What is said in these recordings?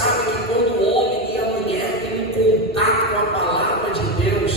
sabe que quando o homem e a mulher têm um contato com a palavra de Deus,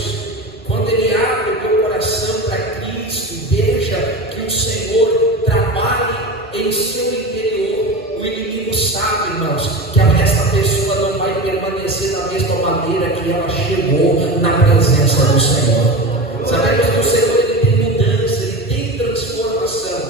quando ele abre o teu coração para Cristo e deixa que o Senhor trabalhe em seu interior, o inimigo sabe, irmãos, que essa pessoa não vai permanecer da mesma maneira que ela chegou na presença do Senhor. Sabemos que o Senhor ele tem mudança, ele tem transformação.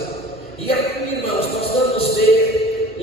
E aqui, irmãos, nós vamos ver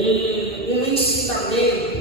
um ensinamento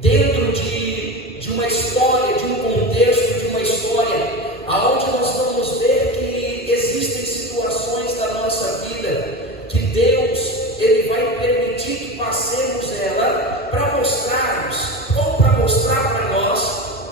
dentro de uma história, de um contexto, de uma história, aonde nós vamos ver que existem situações da nossa vida que Deus ele vai permitir que passemos ela para mostrarmos ou para mostrar para nós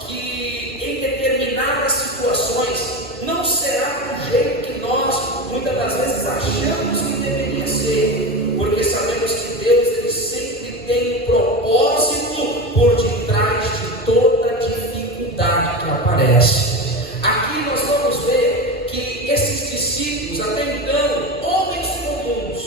que em determinadas situações não será do jeito que nós muitas das vezes achamos que deveria ser, porque sabemos que Deus ele sempre tem um propósito por detrás de toda dificuldade que aparece. Aqui nós vamos ver que esses discípulos, até então, homens comuns,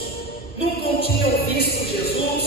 nunca tinham visto Jesus,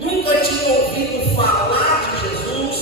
nunca tinham ouvido falar de Jesus,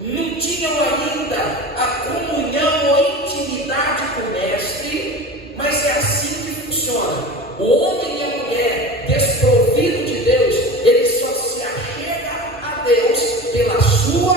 não tinham ainda a comunhão ou intimidade com o Mestre, mas é assim que funciona. O homem e a mulher desprovido de Deus, ele só se achega a Deus pela sua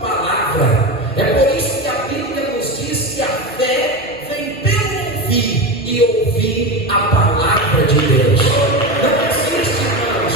palavra. É por isso que a Bíblia nos diz que a fé vem pelo ouvir e ouvir a palavra de Deus. Não existe, irmãos,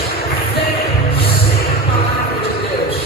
fé sem a palavra de Deus.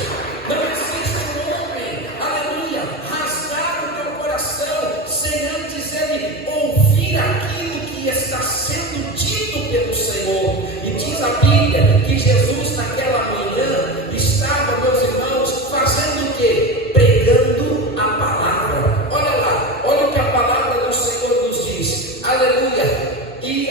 Não existe um homem, aleluia, rasgar o teu coração sem antes ele ouvir aquilo que está sendo dito pelo Senhor. E diz a Bíblia que Jesus naquela manhã estava, meus irmãos, fazendo o quê? Pregando a palavra. Olha lá, olha o que a palavra do Senhor nos diz, aleluia. E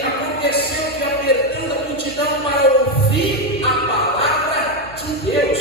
aconteceu que apertando a multidão para ouvir a palavra de Deus,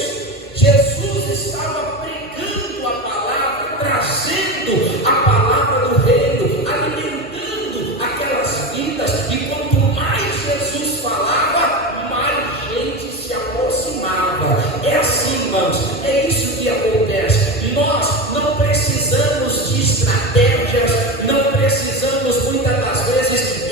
Jesus estava pregando a palavra, trazendo a palavra do reino, alimentando aquelas vidas. E quanto mais Jesus falava, mais gente se aproximava. É assim, irmãos, é isso que acontece. Nós não precisamos de estratégias, não precisamos muitas das vezes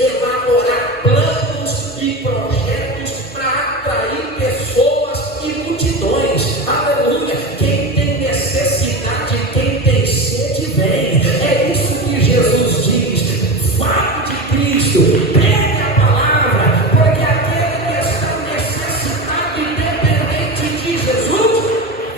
elaborar planos e projetos para atrair pessoas e multidões. Aleluia! Quem tem necessidade, quem tem sede, vem. É isso que Jesus diz. Fale de Cristo, pregue a palavra, porque aquele que está necessitado e dependente de Jesus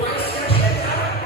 vai se achegar.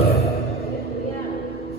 vitória.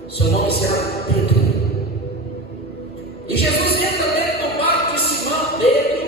Seu nome será Pedro. E Jesus entra dentro do barco de Simão Pedro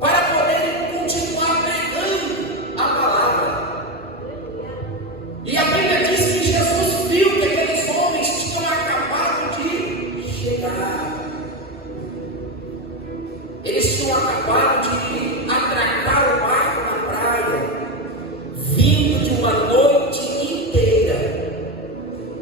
para poder continuar pregando a palavra. E a Bíblia diz que Jesus viu que aqueles homens tinham acabado de chegar. Eles tinham acabado de atracar o barco na praia, vindo de uma noite inteira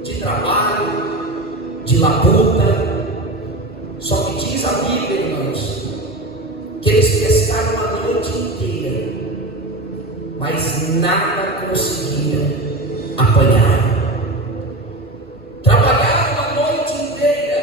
de trabalho, de labuta. Só que diz a Bíblia, irmãos, que eles pescaram a noite inteira, mas nada conseguiram apanhar. Trabalharam a noite inteira,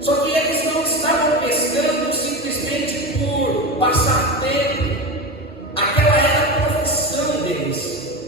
só que eles não estavam pescando simplesmente por passar tempo. Aquela era a profissão deles,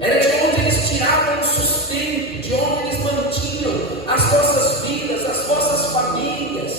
era de onde eles tiravam o sustento, de onde eles mantinham as vossas vidas, as vossas famílias.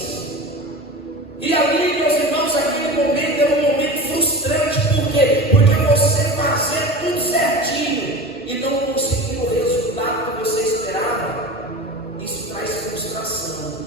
E ali, meus irmãos, aquele momento era um momento frustrante. Por quê? Porque você fazer tudo certinho e não conseguir o resultado que você esperava, isso traz frustração.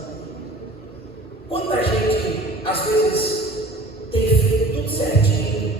Quanta gente, às vezes, tem feito tudo certinho,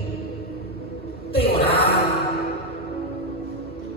tem orado,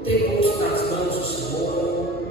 tem posto nas mãos do Senhor,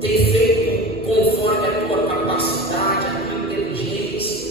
tem feito conforme a tua capacidade, a tua inteligência.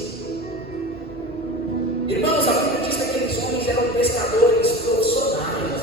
Irmãos, a Bíblia diz que aqueles homens eram pescadores profissionais.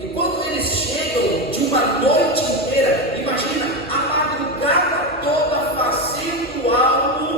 E quando eles chegam de uma noite inteira, imagina, a madrugada toda fazendo algo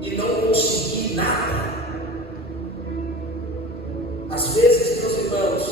e não conseguir nada. Às vezes, meus irmãos,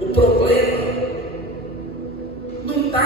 o problema não está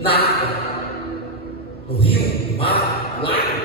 na água, no rio, no mar, no lago.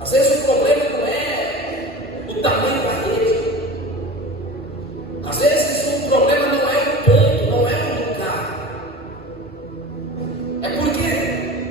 Às vezes o problema não é o tamanho da rede. Às vezes o problema não é o ponto, não é o lugar. É porque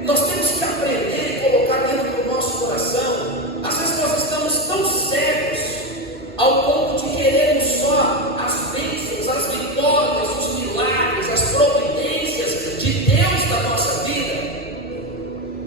nós temos que aprender e colocar dentro do nosso coração. Às vezes nós estamos tão cegos ao ponto de querermos só as bênçãos, as vitórias, os milagres, as providências de Deus na nossa vida.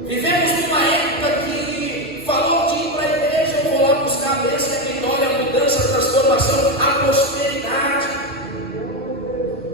Vivemos numa época que falou de ir para a igreja, eu vou lá buscar a bênção, a vitória, a mudança, a transformação, a prosperidade.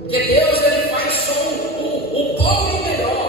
Porque Deus, Ele faz só o bom e o melhor.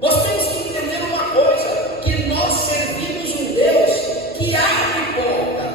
Nós temos que entender uma coisa, que nós servimos um Deus que abre porta,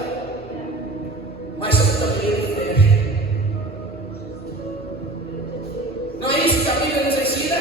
mas também Ele fecha. Não é isso que a Bíblia nos ensina?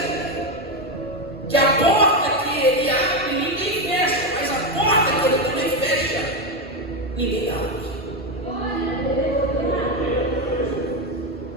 Que a porta que Ele abre, ninguém fecha, mas a porta que Ele também fecha, ninguém abre.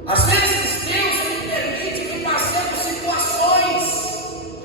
Às vezes Deus Ele permite que passemos situações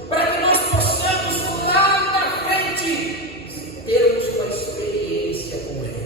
para que nós possamos lá na frente termos uma experiência com Ele.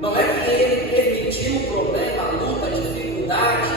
Não é que Ele permitiu o problema, a luta, a dificuldade,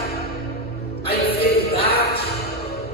a enfermidade,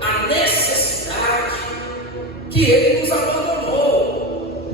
a necessidade, que Ele nos abandonou.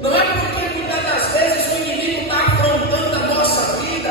Não é porque muitas das vezes o inimigo está afrontando a nossa vida,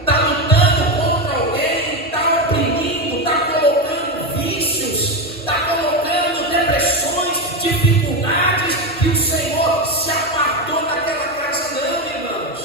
está lutando contra alguém, está oprimindo, está colocando vícios, está colocando depressões, dificuldades, que o Senhor se apartou daquela casa, não, irmãos.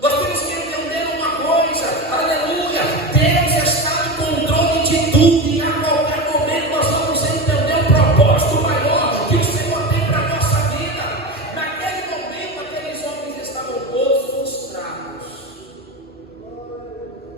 Nós temos que entender uma coisa, aleluia, Deus está no controle de tudo, e a qualquer momento nós vamos entender o propósito maior que o Senhor tem para a nossa vida. Naquele momento, aqueles homens estavam todos frustrados.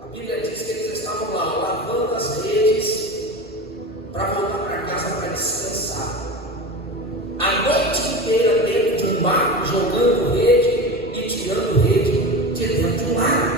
A Bíblia diz que eles estavam lá lavando as redes para voltar para casa para descansar. A noite inteira dentro de um barco, jogando rede e tirando rede de dentro de um lago.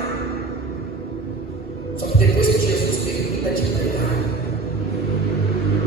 Só que depois que Jesus termina de pregar,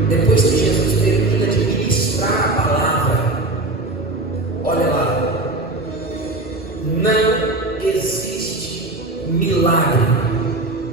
depois que Jesus termina de ministrar a palavra, olha lá, não existe milagre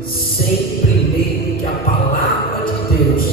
sem primeiro que a palavra de Deus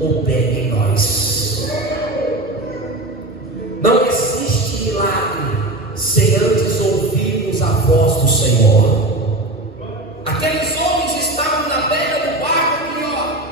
opere em nós. Não existe milagre sem antes ouvirmos a voz do Senhor. Aqueles homens estavam na beira do barco aqui,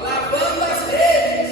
lavando as redes.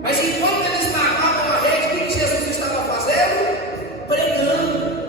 Mas enquanto eles lavavam a rede, o que Jesus estava fazendo? Pregando.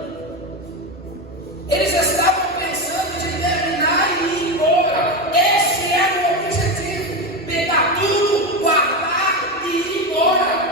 Eles estavam pensando de terminar e ir embora. Esse era o objetivo: pegar tudo, guardar e ir embora.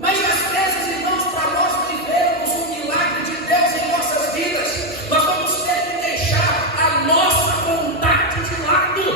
Mas às vezes, irmãos, para nós vivermos o milagre de Deus em nossas vidas, nós vamos ter que deixar a nossa vontade de lado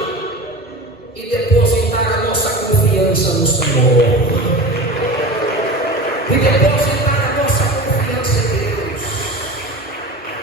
e depositar a nossa confiança no Senhor. E depositar a nossa confiança em Deus.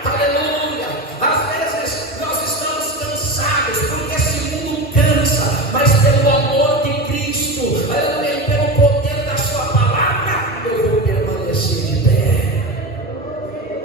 Aleluia! Às vezes nós estamos cansados, porque esse mundo cansa, mas pelo amor de Cristo, aleluia, e pelo poder da sua palavra, eu vou permanecer de pé.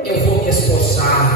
Eu vou me esforçar.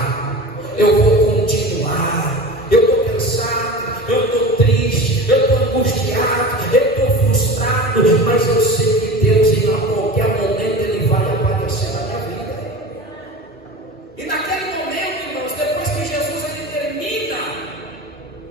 Eu vou continuar. Eu estou cansado, eu estou triste, eu estou angustiado, eu estou frustrado, mas eu sei que Deus, em qualquer momento, Ele vai aparecer na minha vida. E naquele momento, irmãos, depois que Jesus ele termina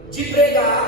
de pregar,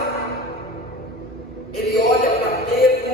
ele olha para Pedro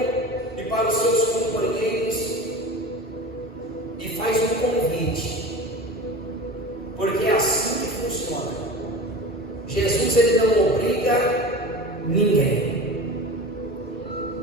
e para os seus companheiros e faz um convite, porque é assim que funciona. Jesus ele não obriga ninguém.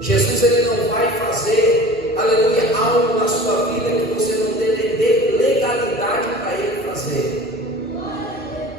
Jesus ele não vai fazer, aleluia, algo na sua vida que você não dê legalidade para ele fazer.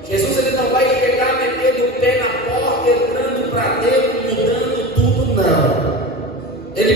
Jesus ele não vai chegar metendo o pé na porta, entrando para dentro, mudando tudo, não. Ele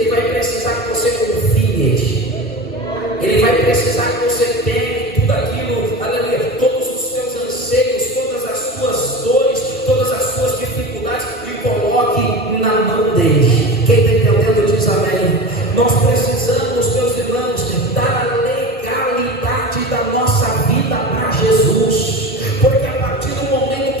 vai precisar que você confie nele. Ele vai precisar que você tenha tudo aquilo, aleluia, todos os seus anseios, todas as suas dores, todas as suas dificuldades, e coloque na mão dele. Quem está entendendo diz amém. Nós precisamos, meus irmãos, dar a legalidade da nossa vida para Jesus, porque a partir do momento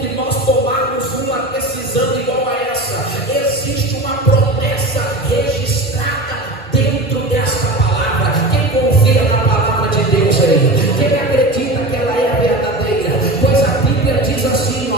que nós tomarmos uma decisão igual a essa, existe uma promessa registrada dentro desta palavra. Quem confia na palavra de Deus aí? Quem acredita que ela é verdadeira? Pois a Bíblia diz assim,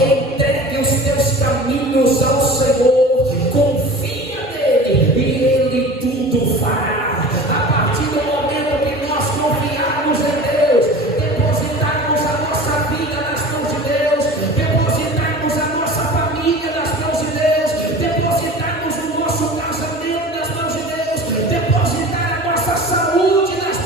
entregue os teus caminhos ao Senhor, confia nele e ele tudo fará. A partir do momento que nós confiarmos em Deus, depositarmos a nossa vida nas mãos de Deus, depositarmos a nossa família nas mãos de Deus, depositarmos o nosso casamento nas mãos de Deus, depositar a nossa saúde nas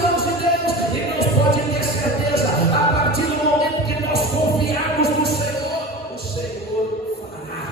mãos de Deus, e nós podemos ter certeza, a partir do momento que nós confiarmos no Senhor, o Senhor fará.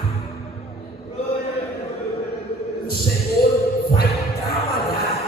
O Senhor vai trabalhar.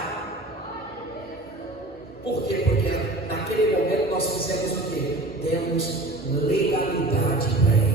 Por quê? Porque naquele momento nós fizemos o quê? Demos legalidade para Ele.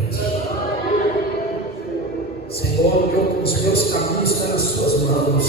Senhor, os meus caminhos estão nas suas mãos.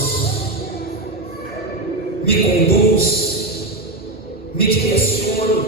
Me conduz, me direcione,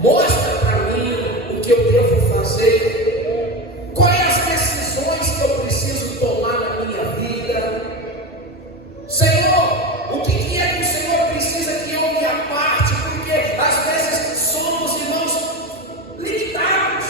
mostra para mim o que eu devo fazer, quais as decisões que eu preciso tomar na minha vida. Senhor, o que é que o Senhor precisa que eu me aparte? Porque às vezes somos, irmãos, limitados.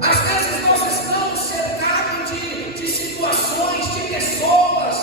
Às vezes nós estamos cercados de situações, de pessoas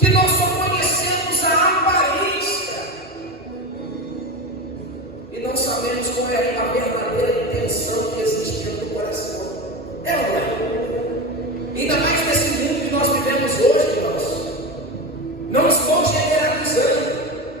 que nós só conhecemos a aparência e não sabemos qual é a verdadeira intenção que existe dentro do coração. É ou não é? Ainda mais nesse mundo que nós vivemos hoje, irmãos. Não estou generalizando.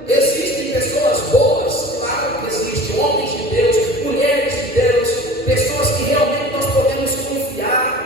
Existem pessoas boas, claro que existem, homens de Deus, mulheres de Deus, pessoas que realmente nós podemos confiar.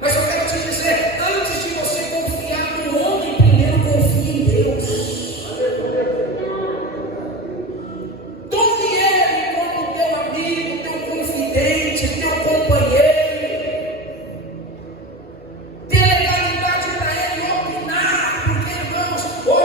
Mas eu quero te dizer, antes de você confiar no homem, primeiro confie em Deus. Tome Ele como teu amigo, teu confidente, teu companheiro. Dê legalidade para Ele opinar, porque, irmãos, hoje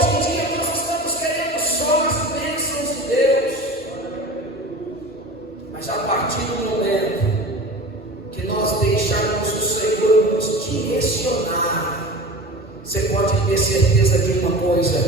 coisa: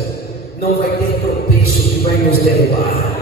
não vai ter tropeço que vai nos derrubar,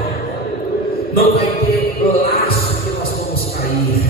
não vai ter laço que nós vamos cair,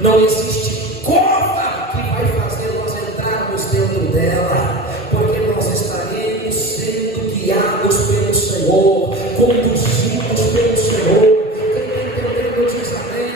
não existe cova que vai fazer nós entrarmos dentro dela, porque nós estaremos sendo guiados pelo Senhor, conduzidos pelo Senhor. Quem está entendendo diz amém.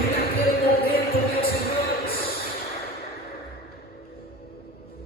E naquele momento, meus irmãos,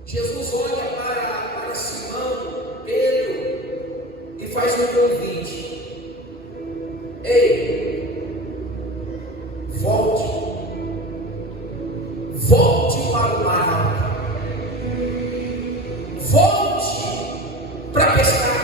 Jesus olha para Simão, Pedro, e faz um convite: ei, volte para o mar, volte para pescar.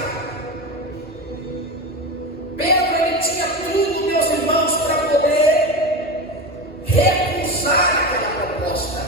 Pedro, ele tinha tudo, meus irmãos, para poder recusar aquela proposta.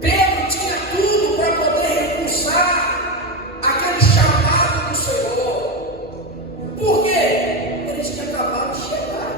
Pedro tinha tudo para poder recusar aquele chamado do Senhor. Por quê? Ele tinha acabado de chegar.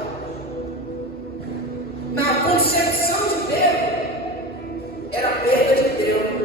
Na concepção de Pedro, era perda de tempo.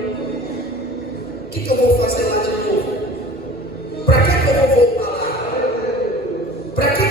O que eu vou fazer lá de novo? Para que eu vou voltar lá? Para que eu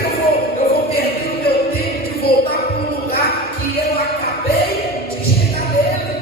vou perder o meu tempo de voltar para um lugar que eu acabei de chegar nele?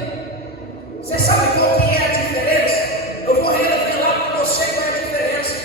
Você sabe qual que é a diferença? Eu vou revelar para você qual é a diferença.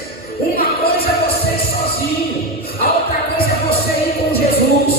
Uma coisa é você ir sozinho, a outra coisa é você ir com Jesus.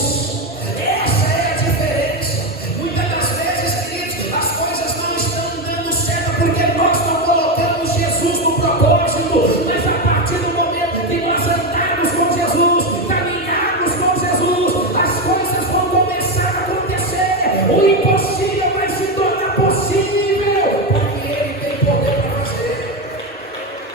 Essa é a diferença. Muitas das vezes, queridos, as coisas não estão dando certo porque nós não colocamos Jesus no propósito. Mas a partir do momento que nós andarmos com Jesus, caminharmos com Jesus, as coisas vão começar a acontecer. O impossível vai se tornar possível, porque Ele tem poder para fazer.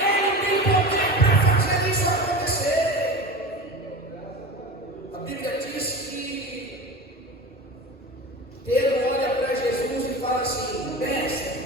Ele tem poder para fazer isso acontecer. A Bíblia diz que Pedro olha para Jesus e fala assim: mestre,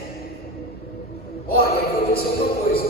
olha, eu vou dizer uma coisa.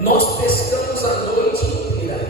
Nós pescamos a noite inteira,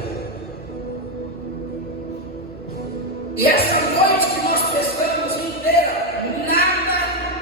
e essa noite que nós pescamos inteira, nada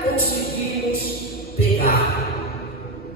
conseguimos pegar.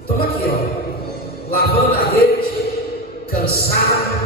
Estamos aqui, ó, lavando a rede, cansado,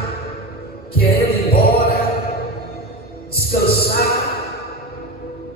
querendo ir embora, descansar.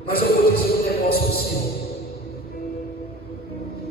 Mas eu vou dizer um negócio para o Senhor: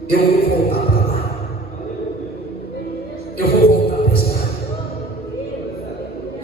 eu vou voltar para lá, eu vou voltar a pescar.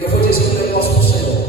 Eu vou dizer um negócio para o Senhor: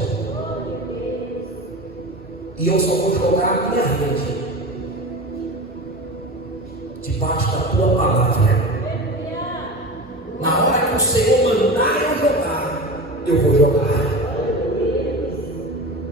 e eu só vou jogar a minha rede debaixo da tua palavra. Na hora que o Senhor mandar eu jogar, eu vou jogar.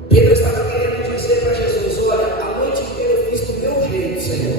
Pedro estava querendo dizer para Jesus: olha, a noite inteira eu fiz do meu jeito, Senhor,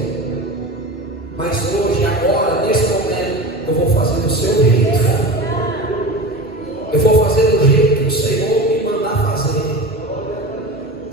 mas hoje, agora, nesse momento, eu vou fazer do seu jeito. Eu vou fazer do jeito que o Senhor me mandar fazer.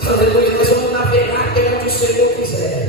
Aleluia. Nós vamos navegar até onde o Senhor quiser.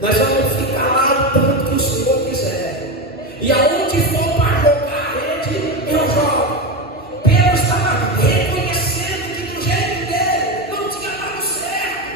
Nós vamos ficar lá o tanto que o Senhor quiser. E aonde for para jogar a rede, eu jogo. Pedro estava reconhecendo que do jeito dele não tinha dado certo.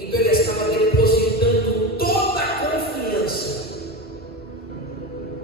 Então ele estava depositando toda a confiança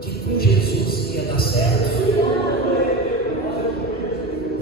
que com Jesus ia dar certo.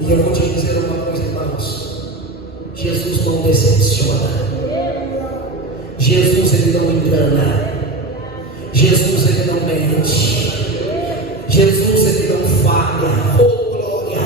E eu vou te dizer uma coisa, irmãos: Jesus não decepciona. Jesus, Ele não engana. Jesus, Ele não mente. Jesus, Ele não falha. Oh, glória!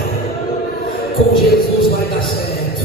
Com Jesus vai dar certo.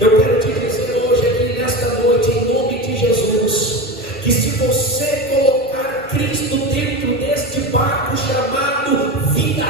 Eu quero te dizer hoje aqui nesta noite, em nome de Jesus, que se você colocar Cristo dentro deste barco chamado vida,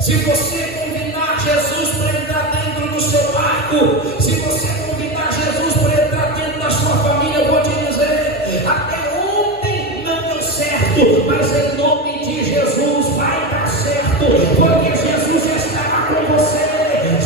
se você convidar Jesus para entrar dentro do seu barco, se você convidar Jesus para entrar dentro da sua família, eu vou te dizer: até ontem não deu certo, mas em nome de Jesus vai dar certo, porque Jesus estará com você,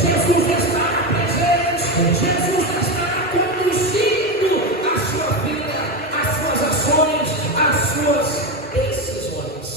Jesus estará presente, Jesus estará conduzindo a sua vida, as suas ações, as suas decisões.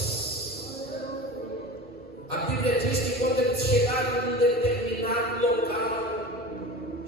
A Bíblia diz que quando eles chegaram em um determinado local,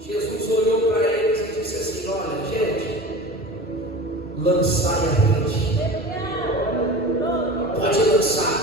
Jesus olhou para eles e disse assim: olha, gente, lançar lançarem a rede. Pode lançar.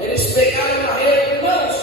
Eles pegaram a rede, irmãos.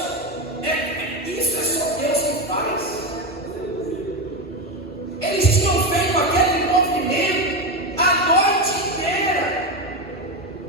Isso é só Deus que faz. Eles tinham feito aquele movimento a noite inteira.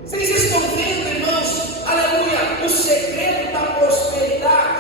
Vocês estão vendo, irmãos? Aleluia! O segredo da prosperidade.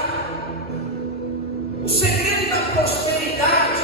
O segredo da prosperidade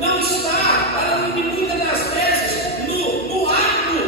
não está, aleluia, muitas das vezes no ato,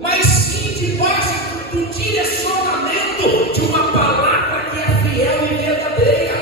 mas sim debaixo do direcionamento de uma palavra que é fiel e verdadeira.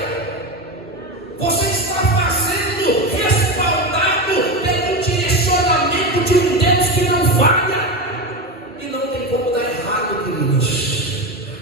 Você está fazendo respaldado pelo direcionamento de um Deus que não falha. E não tem como dar errado, queridos.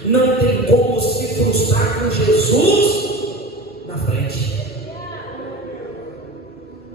Não tem como se frustrar com Jesus na frente.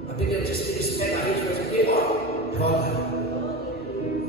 A Bíblia diz que eles pegam a rede e fazem o quê? Ó, joga.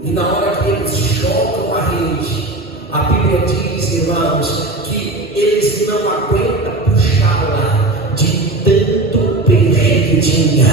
E na hora que eles jogam a rede, a Bíblia diz, irmãos, que eles não aguentam puxá-la de tanto peixe que tinha.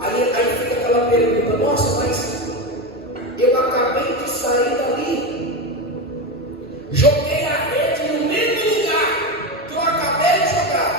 Aí fica aquela pergunta: nossa, mas eu acabei de sair dali, joguei a rede no mesmo lugar que eu acabei de jogar,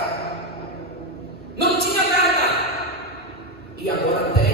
não tinha nada, e agora tem.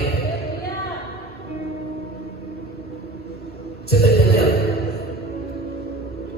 Você está entendendo?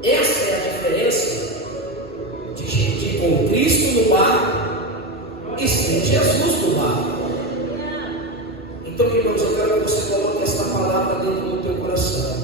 Essa é a diferença de com Cristo no bar e sem Jesus no bar. Então, irmãos, eu quero que você coloque essa palavra dentro do teu coração.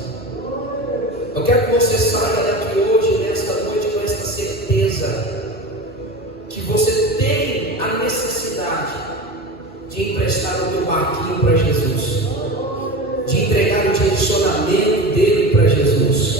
Eu quero que você saia daqui hoje, nesta noite, com esta certeza que você tem a necessidade de emprestar o teu barquinho para Jesus, de entregar o direcionamento dele para Jesus,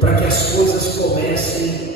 para que as coisas comecem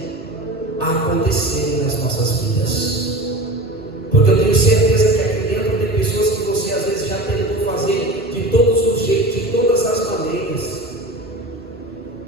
a acontecer nas nossas vidas. Porque eu tenho certeza que aqui dentro tem pessoas que você às vezes já tentou fazer de todos os jeitos, de todas as maneiras.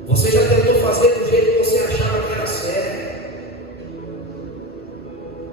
Você já tentou fazer do jeito que você achava que era certo.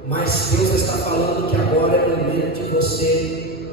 Mas Deus está falando que agora é o momento de você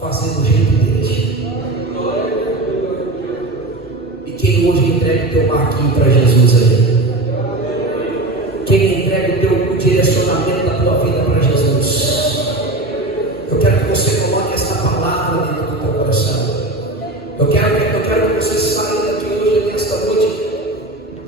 fazer do jeito dele. E quem hoje entrega o teu barquinho para Jesus aí? Quem entrega o direcionamento da tua vida para Jesus? Eu quero que você coloque esta palavra dentro do teu coração. Eu quero que você saia daqui hoje, nesta noite,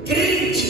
crente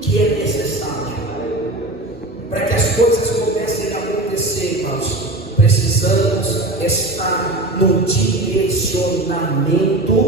que é necessário para que as coisas comecem a acontecer, irmãos. Precisamos estar no direcionamento